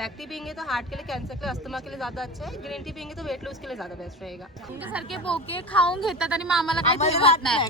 Black T पियेंगे तो heart के लिए, कैंसर के लिए, अस्थमा के लिए ज्यादा अच्छा है. ग्रीन टी पियेंगे तो वेट लॉस के लिए ज्यादा बेस्ट रहेगा. सारखे बोके खाऊन घेतात आणि मग आम्हाला काही ठेवत नाही.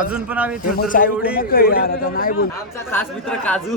अजून पण आम्ही आमचा खास मित्र काजू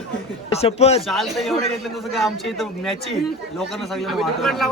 शपथ चाल तर एवढे घेतले तसं काय आमच्या इथं मॅची लोकांना सगळ्यांना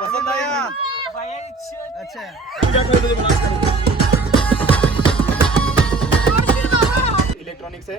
पसंत आहे. इलेक्ट्रॉनिक्स आहे.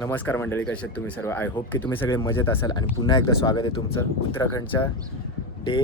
नमस्कार मंडळी, कसे आहेत तुम्ही सर्व. आय होप की तुम्ही सगळे मजेत असाल आणि पुन्हा एकदा स्वागत आहे तुमचं उत्तराखंडच्या डे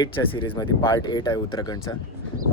8च्या सिरीजमध्ये. पार्ट 8 आहे उत्तराखंडचा.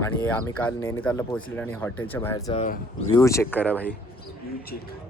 आणि आम्ही काल नैनितालला पोहोचलेलो आणि हॉटेलच्या बाहेरचा व्ह्यू चेक करा भाई.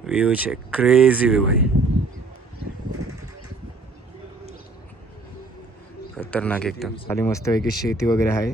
व्ह्यू चेक, क्रेझी व्ह्यू भाई, खतरनाक एकदम. खाली मस्तपैकी शेती वगैरे आहे.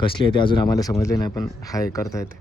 कसली आहे ते अजून आम्हाला समजले नाही, पण हाय करतायत.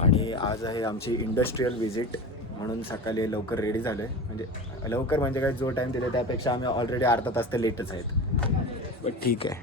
आणि आज आहे आमची इंडस्ट्रीयल व्हिजिट, म्हणून सकाळी लवकर रेडी झालं आहे. म्हणजे लवकर म्हणजे काय, जो टाईम दिला त्यापेक्षा आम्ही ऑलरेडी अर्धा तास तर लेटच आहेत. बट ठीक आहे,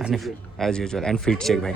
आणि as usual. And fit check भाई.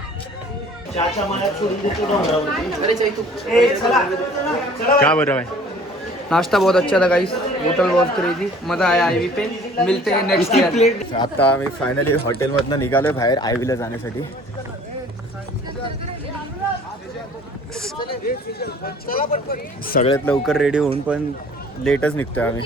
क्या बरं भाई, नाश्ता बहुत अच्छा था गाइस, होटल बहुत क्रेजी, मजा आया. आयवी पे मिलते हैं नेक्स्ट ईयर. आता आम्ही फायनली हॉटेलमधनं निघालोय बाहेर आयवीला जाण्यासाठी. सगळ्यात लवकर रेडी होऊन पण लेटच निघतोय आम्ही.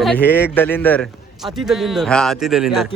आणि हे एक दलिंदर, अति दलिंदर. हा अति दलिंदर.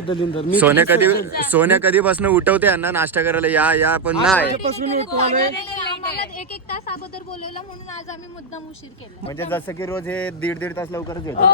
सोन्या कधीपासून उठवते यांना नाश्ता करायला, या पण नाही. एक तास अगोदर बोलवलं म्हणून आज आम्ही मुद्दाम उशीर केला. म्हणजे जसं की रोज हे दीड तास लवकरच येतो.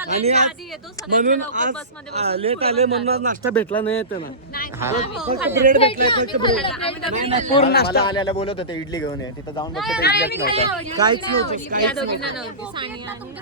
आणि आज म्हणून आज लेट आले म्हणून आज नाश्ता भेटला नाही त्यांना. फक्त ब्रेड भेटलाय, फक्त ब्रेड. पूर्ण मला आल्याला बोलत होते इडली घेऊन ये, तिथं जाऊन बघतो इडलीच नव्हतं. काहीच नव्हतं.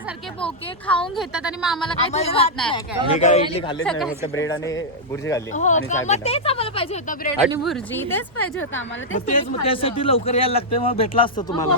सारखे बोके खाऊन घेतात आणि मग आम्हाला काही ठेवत नाही. मी काय इडली खाल्लीच नाही, फक्त ब्रेड आणि भुर्जी खाल्ली आणि चहा पिला. तेच आम्हाला पाहिजे होतं, ब्रेड आणि भुर्जी तेच पाहिजे होतं आम्हाला. तेच त्यासाठी लवकर यायला लागते, मग भेटला असतं तुम्हाला.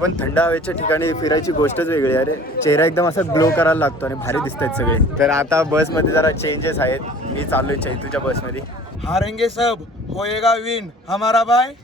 पण थंड हवेच्या ठिकाणी फिरायची गोष्टच वेगळी आहे रे. चेहरा एकदम असा ग्लो करायला लागतो आणि भारी दिसतात सगळे. तर आता बसमध्ये जरा चेंजेस आहेत. मी चाललोय चैतूच्या बसमध्ये. हारेंगे सब, होएगा विन हमारा बाय.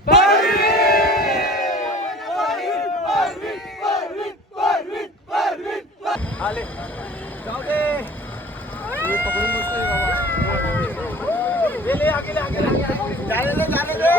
आले जाऊ दे, ये पकडून बसतोय बाबा. ले आगे जाने दे.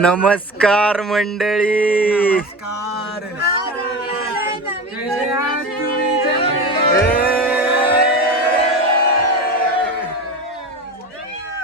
नमस्कार मंडळी.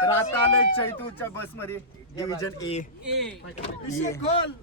तर आता आलोय चैतूच्या बसमध्ये, डिव्हिजन ए.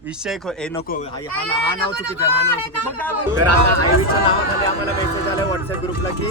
विषय खोल ए नको, हा नाव चुकीचं आहे, हा नाव चुकीचं. तर आता आयवीच्या नावाखाली आम्हाला मेसेज आलाय व्हॉट्सअप ग्रुपला की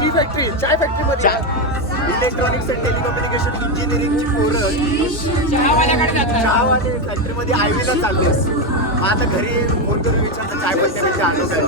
टी फॅक्टरी, चाय फॅक्टरी मध्ये इलेक्ट्रॉनिक्स अँड टेलिकम्युनिकेशन इंजिनिअरिंगची पोरं चहावाले फॅक्टरीमध्ये आयवीला चाललेस. मग आता घरी फोन करून विचारतं चाय पत्त्यापेक्षा आणू काय.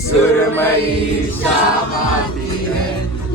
सुरमई शाम आती है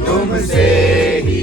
तुमसे ही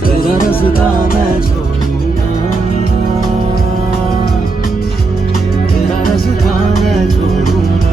तेरा रास्ता मैं छोड़ूंगा, तेरा रास्ता मैं छोड़ूंगा.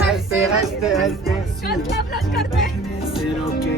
हंसते हंसते हंसते सिरों के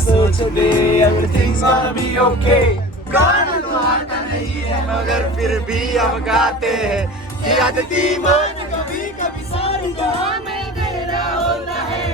सोच दे everything's gonna be okay गाना तो आता नहीं है मगर फिर भी हम गाते हैं कि आदती मन कभी कभी सारी जहां में गहरा होता है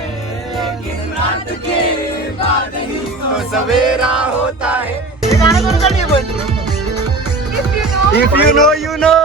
लेकिन रात के बाद ही तो सवेरा होता है If you know you know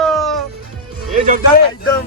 एकदम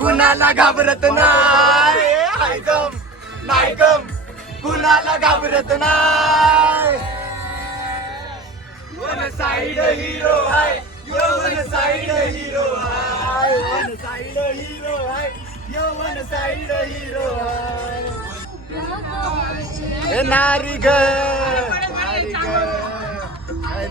कुणाला घाबरत नाही एकदम नायकम कुणाला घाबरत नाही वन साइड हिरो आहे यो वन साइड हिरो आहे वन साइड हिरो आहे यो वन साइड हिरो आहे नारी ग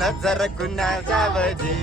नजर कुणाच्या वजी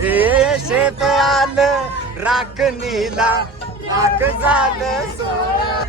हे शेत आलं राखणीला राख झालं सोळा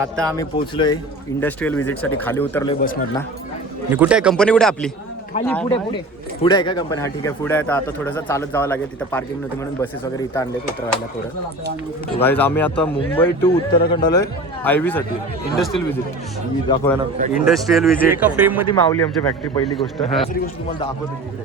आता आम्ही पोहोचलोय इंडस्ट्रियल व्हिजिट साठी खाली उतरलोय बसमधला आणि कुठे आहे कंपनी कुठे आपली खाली पुढे पुढे पुढे आहे का कंपनी हा ठीक आहे पुढे आहे तर आता थोडंसं चालत जावं लागेल तिथं पार्किंग नव्हती म्हणून बसेस वगैरे इथं आणले उतरवायला थोडं गाईज आम्ही आता मुंबई टू उत्तराखंड आलोय IV साठी इंडस्ट्रियल व्हिजिट ही दाखवाय ना इंडस्ट्रियल व्हिजिट एका फ्रेम मध्ये मावली आमची फॅक्टरी पहिली गोष्ट दुसरी गोष्ट तुम्हाला दाखवतो मी इकडे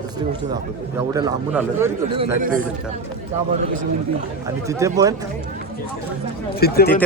दुसरी गोष्ट दाखवतो एवढ्या लांबून आलं फॅक्टरी व्हिजिट आणि तिथे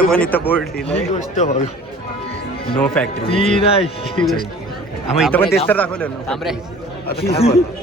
पण इथं बोर्ड ही गोष्ट बघ नो फॅक्टरी ती नाही आम्ही इथं पण तेच तर दाखवलं ना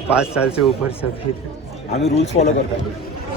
5 साल से ऊपर सब आम्ही रूल्स फॉलो करतो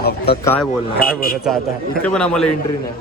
आता काय बोलणार काय बोलायचं आता इथे पण आम्हाला एंट्री नाही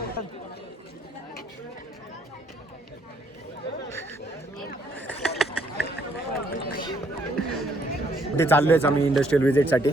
ते चाललोयच आम्ही इंडस्ट्रियल व्हिजिट साठी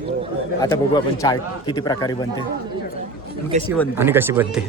आता बघू आपण चाय किती प्रकारे बनते कशी बनते आणि कशी बनते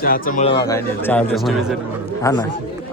चहाचं मळ बघायला चहाचं मळ. हा ना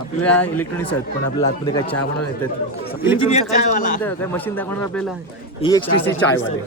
आपल्या इलेक्ट्रॉनिक्स आहेत पण आपल्याला आतमध्ये काय चहा बनवून येतात इलेक्ट्रॉनिक्स काय मशीन दाखवणार आपल्याला EXTC चाय वाले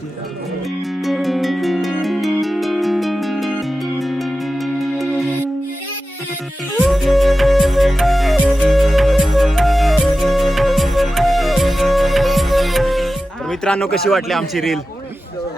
मित्रांनो कशी वाटली आमची रील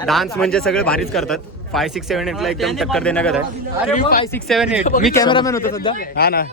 डान्स म्हणजे सगळे भारीच करतात 5, 6, 7, 8 ला एकदम टक्कर देण्यात आहे 5, 6, 7, 8 मी कॅमेरामॅन होतो सध्या हा ना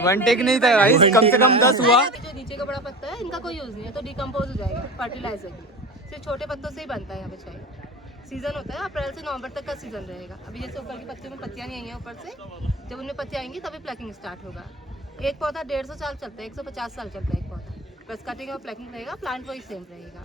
वन टेक नहीं था गाइस कम से कम 10 हुआ जो नीचे का बड़ा पत्ता है इनका कोई यूज नहीं है तो डिकम्पोज हो जाएगा फर्टिलाइजर सिर्फ छोटे पत्तों से ही बनता है यहाँ पे चाय सीजन होता है अप्रैल से नवंबर तक का सीजन रहेगा अभी जैसे ऊपर की पत्तियों में पत्तियां नहीं आई हैं ऊपर से जब उनमें पत्तियां आएंगी तभी प्लकिंग स्टार्ट होगा एक पौधा 150 साल चलता है 150 साल चलता है एक पौधा बस कटिंग और प्लकिंग रहेगा प्लांट वही सेम रहेगा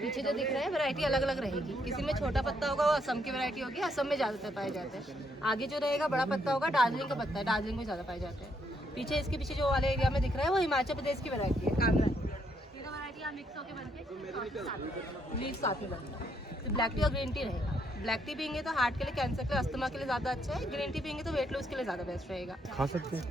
पीछे जो दिख रहा है वैरायटी अलग अलग रहेगी किसी में छोटा पत्ता होगा वो असम की वैरायटी होगी असम में ज़्यादातर पाए जाते हैं आगे जो रहेगा बड़ा पत्ता होगा दार्जिलिंग का पत्ता है दार्जिलिंग में ज़्यादा पाए जाते हैं पीछे इसके पीछे जो वाले एरिया में दिख रहा है वो हिमाचल प्रदेश की वैरायटी है कांगड़ा तीनों वैरायटी यहाँ मिक्स होकर बनके लीव साथ में बनता है तो ब्लैक टी और ग्रीन टी रहेगा ब्लैक टी पीएंगे तो हार्ट के लिए कैंसर के लिए अस्थमा के लिए ज़्यादा अच्छा है ग्रीन टी पीएंगे तो वेट लॉस के लिए ज़्यादा बेस्ट रहेगा खा सकते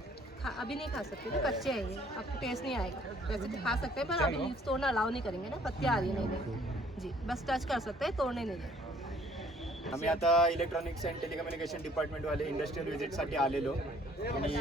अभी नहीं खा सकते तो कच्चे हैं ये आपको टेस्ट नहीं आएगा वैसे तो खा सकते हैं पर अभी लीव्स तोड़ना अलाउ नहीं करेंगे ना पत्तियाँ आ रही है नहीं जी बस टच कर सकते हैं तोड़ने नहीं देंगे आम्ही आता इलेक्ट्रॉनिक्स अँड टेलिकम्युनिकेशन डिपार्टमेंट वाले इंडस्ट्रियल व्हिजिट साठी आलेलो आणि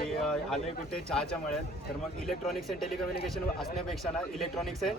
आलोय कुठे चहाच्या मळ्यात तर मग इलेक्ट्रॉनिक्स अँड टेलिकम्युनिकेशन असण्यापेक्षा ना इलेक्ट्रॉनिक्स आहे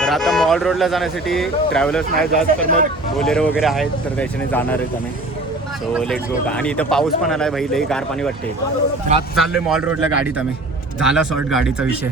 तर आता मॉल रोडला जाण्यासाठी ट्रॅव्हलर्स नाही जात तर मग बोलेरो वगैरे आहेत तर त्याच्याने जाणार आहेत आम्ही सो लेट्स गो आणि इथं पाऊस पण आलाय भाई लई गार पाणी वाटते आता चाललोय मॉल रोडला गाडीत आम्ही झाला सॉर्ट गाडीचा विषय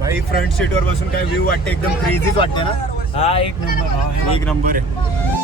भाई फ्रंट सीटवर बसून काय व्ह्यू वाटते एकदम क्रेझीच वाटते ना हा एक नंबर आहे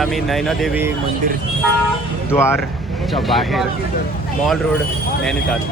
आम्ही नैनादेवी मंदिर द्वारच्या बाहेर मॉल रोड नैनिताल.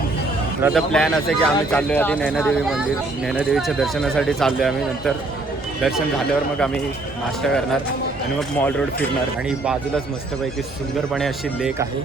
तर आता प्लॅन असं की आम्ही चाललो आहे आधी नैनादेवी मंदिर, नैनादेवीच्या दर्शनासाठी चाललो आहे आम्ही. नंतर दर्शन झाल्यावर मग आम्ही नाश्ता करणार आणि मग मॉल रोड फिरणार. आणि बाजूलाच मस्तपैकी सुंदरपणे अशी लेक आहे,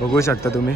बघू शकता तुम्ही.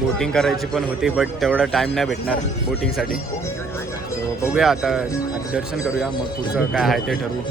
बोटिंग करायची पण होती बट तेवढा टाईम नाही भेटणार बोटिंगसाठी. सो बघूया आता दर्शन करूया, मग पुढचं काय आहे ते ठरवू.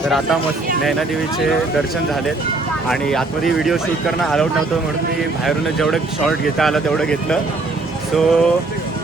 तर आता मस्त नैनादेवीचे दर्शन झालेत आणि आतमध्ये व्हिडिओ शूट करणं अलाउड नव्हतं म्हणून मी बाहेरूनच जेवढं शॉर्ट घेता आलं तेवढं घेतलं. सो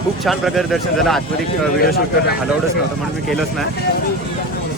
खूप छान प्रकारे दर्शन झालं. आतमध्ये व्हिडिओ शूट करणं अलाउडच नव्हतं म्हणून मी केलंच नाही.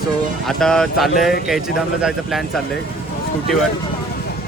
सो आता चाललं आहे कैचीधामला जायचं प्लॅन चाललं आहे स्कूटीवर.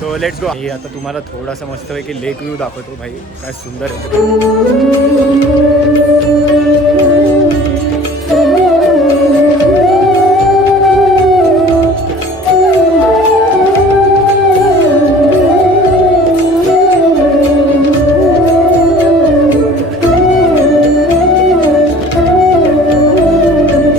So let's go. आता तुम्हाला थोडासा मस्तपैकी लेक व्ह्यू दाखवतो. भाई काय सुंदर आहे.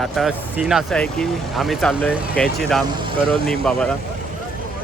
आता सीन असा आहे की आम्ही चाललो आहे कैचीधाम करोल नीमबाबाला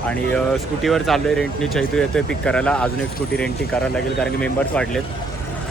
आणि स्कूटीवर चाललो आहे. रेंटनी चैतू येतो आहे पिक करायला. अजून एक स्कूटी रेंटनी करायला लागेल कारण की मेंबर्स वाढलेत.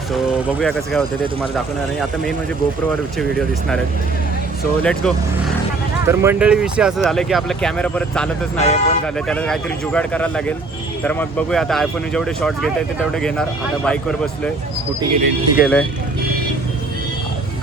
सो बघूया कसं काय होतं ते तुम्हाला दाखवणार नाही. आता मेन म्हणजे गोप्रोवरचे व्हिडिओ दिसणार आहेत. So let's go. तर मंडळी विषय असं झालं की आपला कॅमेरा परत चालतच नाही, पण झालं त्याला काहीतरी जुगाड करायला लागेल. तर मग बघूया आता आयफोन जेवढे शॉर्ट्स घेता येते तेवढे घेणार. आता बाईकवर बसलो आहे, स्कूटी रेंटनी गेलं आहे,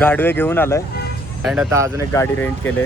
गाडवे घेऊन आलं आहे अँड आता अजून एक गाडी रेंट केले.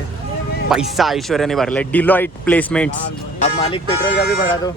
पैसा ऐश्वर्याने भरलाय. डिलॉईट प्लेसमेंट्स. अब मालिक पेट्रोल का भी भरा दो.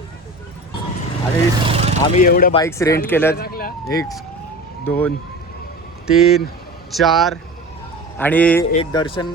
आणि आम्ही एवढ्या बाईक्स रेंट केल्यात, 1 2 3 4 आणि एक दर्शन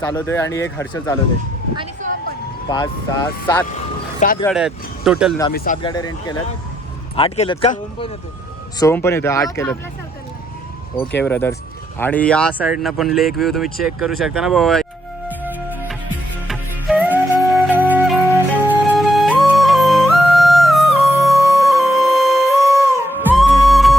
चालवतोय आणि एक हर्षल चालवतोय. 5 6 7 गाड्या आहेत टोटल. आम्ही 7 गाड्या रेंट केल्यात. 8 केल्यात का? सोम पण येतो. 8 केल्यात. Okay brothers. आणि या साईडनं पण लेक व्ह्यू तुम्ही चेक करू शकता ना बाबा.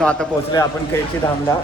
आता पोहोचले आपण कैचीधामला.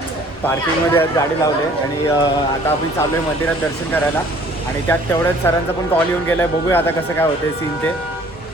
पार्किंगमध्ये गाडी लावले आणि आता आपण चालू आहे मंदिरात दर्शन करायला. आणि त्यात तेवढ्याच सरांचा पण कॉल येऊन गेला आहे. बघूया आता कसं काय होते सीन ते.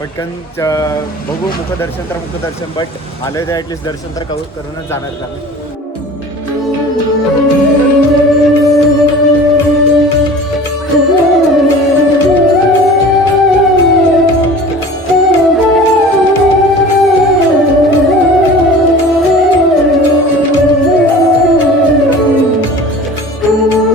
पटकन बघू. मुखदर्शन तर मुखदर्शन, बट आलं तर ॲटलिस्ट दर्शन तर करूनच जाणार आम्ही.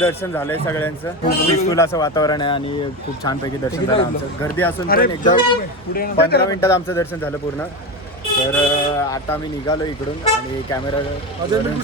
दर्शन झालंय सगळ्यांचं. खूप पीसफुल असं वातावरण आहे आणि खूप छानपैकी दर्शन झालं आमचं. गर्दी असून पण एकदम 15 मिनिटात आमचं दर्शन झालं पूर्ण. तर आता आम्ही निघालो इकडून आणि कॅमेरा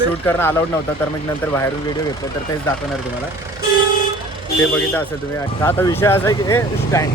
शूट करणं अलाउड नव्हतं, तर मग नंतर बाहेरून व्हिडिओ घेतला तर तेच दाखवणार तुम्हाला. ते बघितलं असेल तुम्ही. आता विषय असा आहे की स्टँड.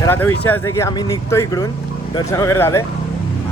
तर आता विषय असा आहे की आम्ही निघतो इकडून. दर्शन वगैरे झालंय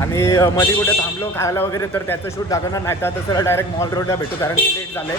आणि मध्ये कुठे थांबलो खायला वगैरे तर त्याचं शूट दाखवणार नाही. तर तसं डायरेक्ट मॉल रोडला भेटू कारण लेट झालंय.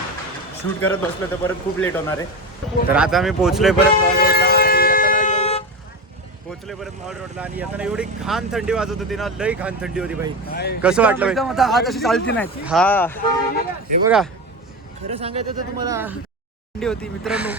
शूट करत बसलो तर परत खूप लेट होणार आहे. तर आता आम्ही पोहोचलोय परत मॉल रोडला आणि येताना एवढी घाण थंडी वाजत होती ना, लई घाण थंडी होती भाई. कसं वाटलं? हात अशी चालती नाही. हा हे बघा, खरं सांगायचं तर तुम्हाला थंडी होती मित्रांनो.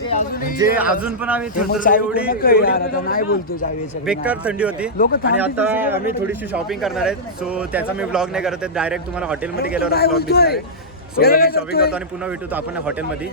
म्हणजे अजून पण आम्ही एवढी नाही बोलतो बेकार थंडी होती. आणि आता आम्ही थोडीशी शॉपिंग करणार आहेत. सो त्याचा मी ब्लॉग नाही करत आहे. डायरेक्ट तुम्हाला हॉटेलमध्ये गेल्यावर ब्लॉग दिसणार आहे. शॉपिंग करतो आणि पुन्हा भेटतो आपण हॉटेलमध्ये.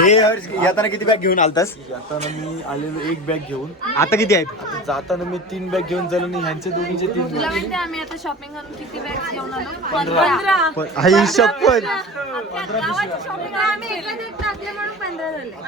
हे हर्ष, येताना किती बॅग घेऊन आलतास? जाताना मी आलेलो एक बॅग घेऊन, आता किती आहेत? जाताना मी 3 बॅग घेऊन झालो आणि ह्यांचे दोघींचे 3 तुला बॅग. माहिती आम्ही आता शॉपिंग करून किती बॅग्स घेऊन आलो? 15. आई शपथ.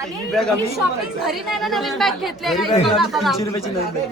ही बॅग आम्ही शॉपिंग घरी नाही ना, नवीन बॅग घेतले. 300 रुपयाची नवीन बॅग.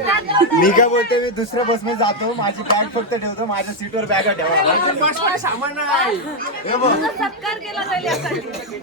मी काय बोलते, मी दुसऱ्या बसमध्ये जातो, माझी बॅग फक्त ठेवतो, माझ्या सीटवर बॅग ठेवा. सत्कार केला जाईल यासाठी.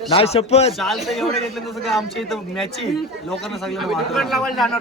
नाही शपथ. शाल तर एवढे घेतले नसतं का आमच्या इथं मॅची लोकांना सगळ्यांना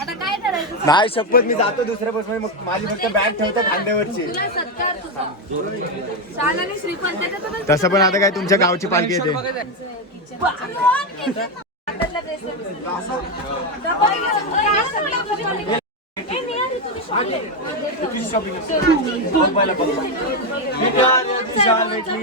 आता काय करायचं? नाही शपथ, मी जातो दुसऱ्या बसमध्ये, मग माझी फक्त बॅग ठेवतो खांद्यावरची. तुला सत्कार तुझा. शाल आणि श्रीफळ त्याच्यातच. तसं पण आता काय तुमच्या गावची पालखी येते.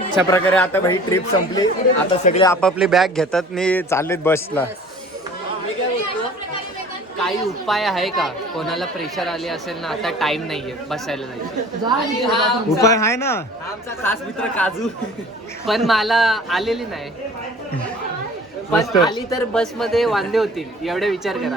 अशा प्रकारे आता भाई ट्रिप संपली. आता सगळे आपापली बॅग घेतात आणि चाललेत बसला. काही उपाय आहे का? कोणाला प्रेशर आले असेल ना, आता टाइम नाहीये बसायला नाही. उपाय आहे ना. आमचा खास मित्र काजू पण मला आलेली नाही. पण आली तर बस मध्ये वांदे होतील एवढे विचार करा.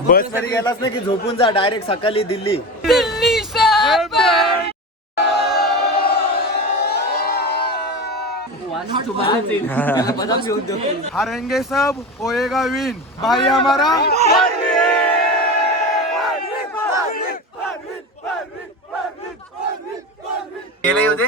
बस मध्ये गेलास ना की झोपून जा, डायरेक्ट सकाळी दिल्ली. हारेंगे सब, होएगा विन, भाई हमारा.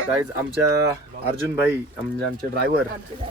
गाईज, आमच्या अर्जुन भाई म्हणजे आमचे ड्रायव्हर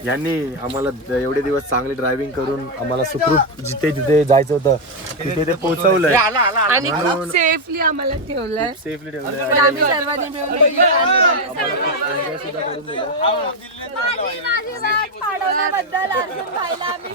यांनी आम्हाला एवढे दिवस चांगली ड्रायव्हिंग करून आम्हाला सुखरूप जिथे जिथे जायचं होतं तिथे ते पोहोचवलंय आणि खूप सेफली आम्हाला ठेवलंय. सेफली ठेवलंय. आम्ही सर्वांनी मिळून एन्जॉय सुद्धा करून दिलं.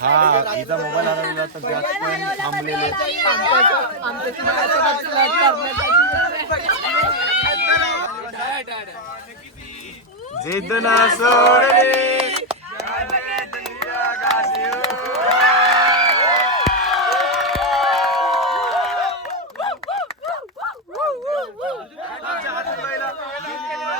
हा, हिचा मोबाईल हरवला तर त्यात पण थांबलेले. जिद्द ना सोडली.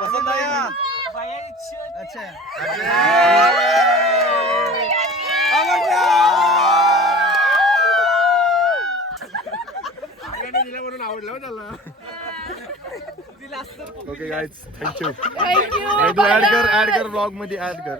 पसंद आया? अच्छा. Okay guys, thank you. तू ऍड कर ब्लॉग मध्ये ऍड कर.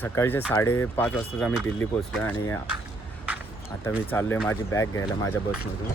सकाळचे 5:30 वाजताच आम्ही दिल्ली पोचलो आणि आता मी चाललो आहे माझी बॅग घ्यायला माझ्या बसमधून.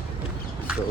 सो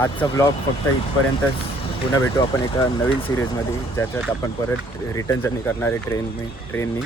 आजचा ब्लॉग फक्त इथपर्यंतच. पुन्हा भेटू आपण एका नवीन सिरीजमध्ये ज्याच्यात आपण परत रिटर्न जर्नी करणार आहे ट्रेननी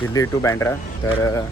दिल्ली टू बँड्रा. तर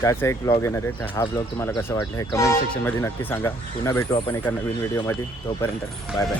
त्याचा एक ब्लॉग येणार आहे. तर हा ब्लॉग तुम्हाला कसा वाटला हे कमेंट सेक्शनमध्ये नक्की सांगा. पुन्हा भेटू आपण एका नवीन व्हिडिओमध्ये. तोपर्यंत बाय बाय.